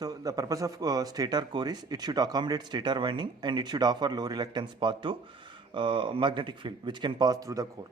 So the purpose of stator core is it should accommodate stator winding and it should offer low reluctance path to magnetic field which can pass through the core,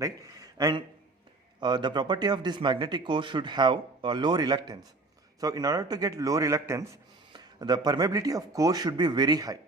right? And the property of this magnetic core should have low reluctance. So in order to get low reluctance, the permeability of core should be very high,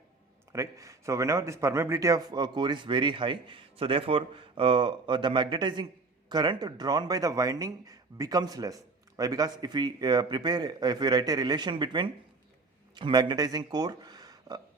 right? So whenever this permeability of core is very high, so therefore the magnetizing current drawn by the winding becomes less. Why? Because if we if we write a relation between magnetizing core,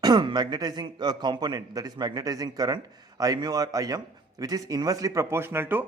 magnetizing component, that is magnetizing current I mu or Im, which is inversely proportional to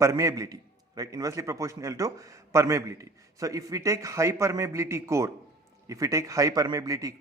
permeability, right? Inversely proportional to permeability. So if we take high permeability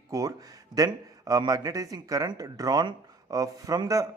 core, then magnetizing current drawn from the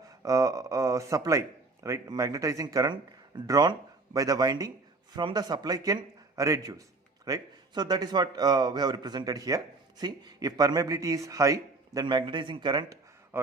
supply, right? Magnetizing current drawn by the winding from the supply can reduce, right? So that is what we have represented here. See, if permeability is high, then magnetizing current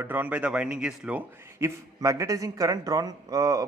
drawn by the winding is low. If magnetizing current drawn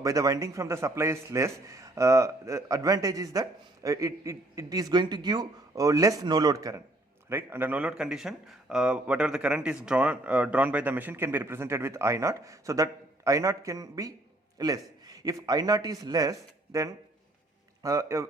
by the winding from the supply is less, the advantage is that it is going to give less no load current, right? Under no load condition, whatever the current is drawn by the machine can be represented with I naught, so that I naught can be less. If I naught is less, then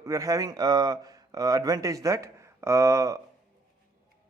we are having advantage that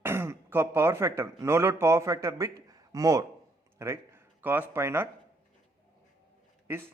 power factor, no load power factor bit more, right? Cos pi naught is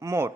more.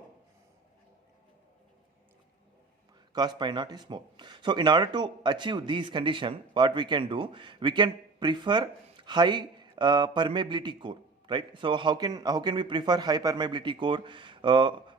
Cos pi naught is more. So in order to achieve these conditions, what we can do, we can prefer high permeability core, right? So how can we prefer high permeability core?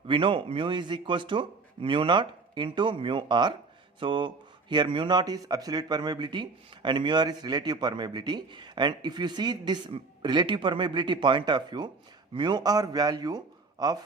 We know mu is equals to mu naught into mu r. So here mu naught is absolute permeability and mu r is relative permeability. And if you see this relative permeability point of view, mu r value of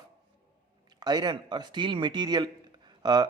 iron or steel material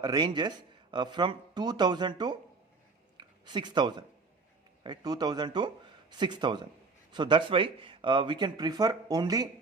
ranges from 2000 to 6000, right? 2000 to 6000. So that's why we can prefer only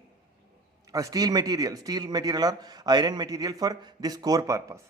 a steel material or iron material for this core purpose,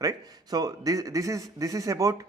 right? So this is about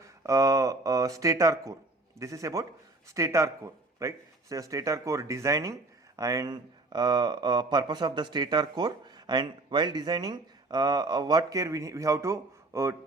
stator core. This is about stator core, right? So stator core designing and purpose of the stator core, and while designing what care we have to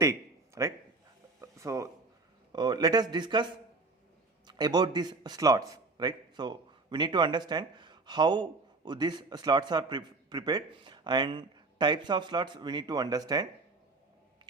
take, right? So let us discuss about these slots, right? So we need to understand how these slots are prepared, and types of slots we need to understand,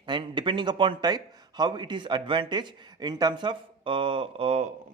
and depending upon type how it is advantage in terms of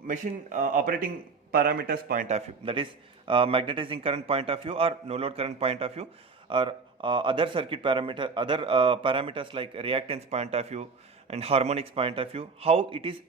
machine operating parameters point of view, that is magnetizing current point of view or no load current point of view, or other circuit parameter, other parameters like reactance point of view and harmonics point of view, how it is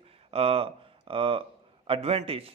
advantage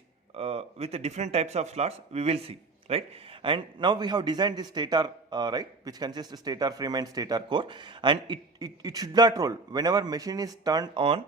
with the different types of slots we will see, right? And now we have designed this stator, right, which consists of stator frame and stator core, and it should not roll. Whenever machine is turned on,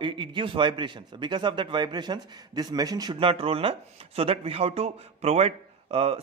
it gives vibrations. Because of that vibrations, this machine should not roll now, so that we have to provide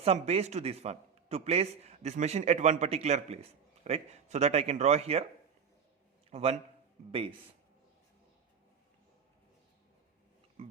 some base to this one, to place this machine at one particular place, right? So that I can draw here one base,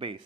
right?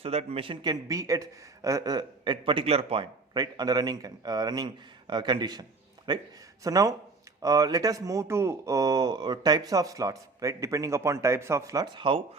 So that machine can be at particular point, right, under running condition, right? So now let us move to types of slots, right? Depending upon types of slots, how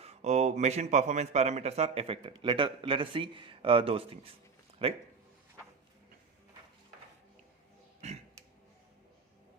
machine performance parameters are affected. Let us see those things, right?